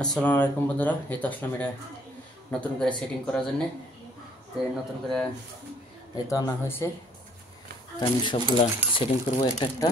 আসসালামু আলাইকুম বন্ধুরা, এই তো আসলাম এটা নতুন করে সেটিং করার জন্য। তো নতুন করে এই তো আনা হয়েছে, তো আমি সবগুলা সেটিং করবো একটা একটা।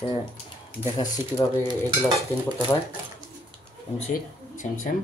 তো দেখাচ্ছি কীভাবে এগুলো সেটিং করতে হয়। এমসি সেম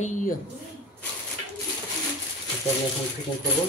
এই এটা আমি এখন ফিটিং করবো।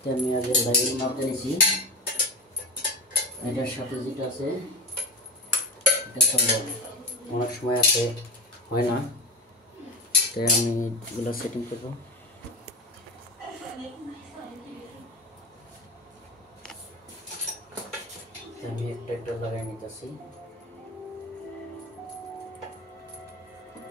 তো আমি আগে লাইন মাপ দিয়েছি, এটার সাথে যেটা আছে এটা তো অনেক সময় আছে হয় না, তাই আমি এগুলো সেটিং করবো। আমি একটা একটা লাগাই নিতেছি।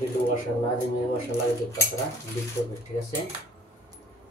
দুটো ওয়াশার লাজিমে ওয়াশার লাগিয়ে তাছাড়া লিক করবে, ঠিক আছে।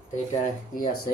তো এটা কি আছে,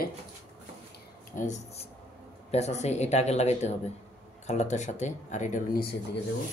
প্যাচ আছে, এটা আগে লাগাইতে হবে খাল্লাতের সাথে, আর এটা নিচের দিকে দেবো,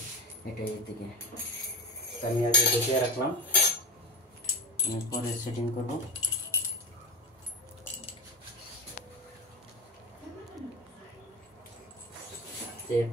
এটা এই দিকে। আমি আগে ঢুকিয়ে রাখলাম, পরে সেটিং করবো।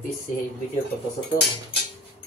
পিসি ভিডিও করতেছে তো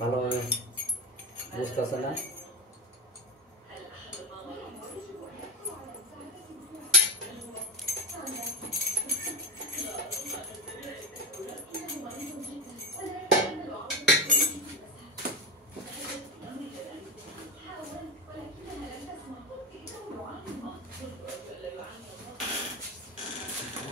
ভালোভাবে বুঝতেছে না।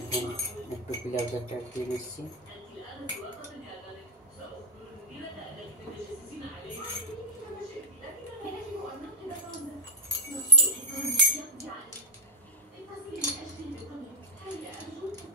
এখন একটু প্লেয়ার ব্যাগটা দিয়ে দিচ্ছি।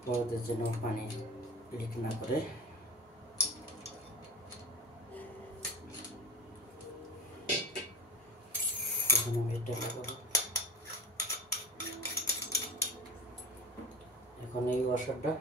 পরদের জন্য পানি লিক না করে এখন আমি এটা লাগাবো। এখন এই ওয়াশারটা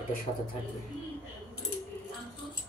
এটার সাথে থাকবে,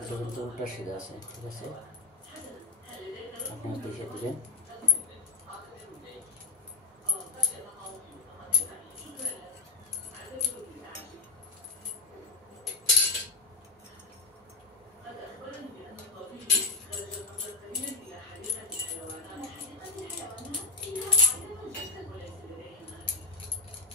এটা কিন্তু উল্টা সিধা আছে, ঠিক আছে। আপনারা দেখে দেবেন।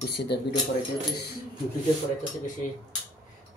পিসিটা ভিডিও করাইতে বেশি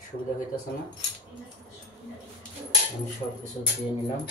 সুবিধা হইতেছে না, আমি সব কিছু দিয়ে নিলাম।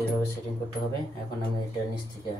এইভাবে সেটিং করতে হবে। এখন আমি এটা নিচ থেকে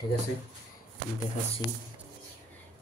ঠিক আছে, আমি দেখাচ্ছি।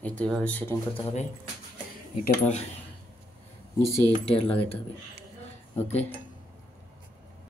এই তো এইভাবে সেটিং করতে হবে, এটা আবার নিচে এটা লাগাইতে হবে। ওকে।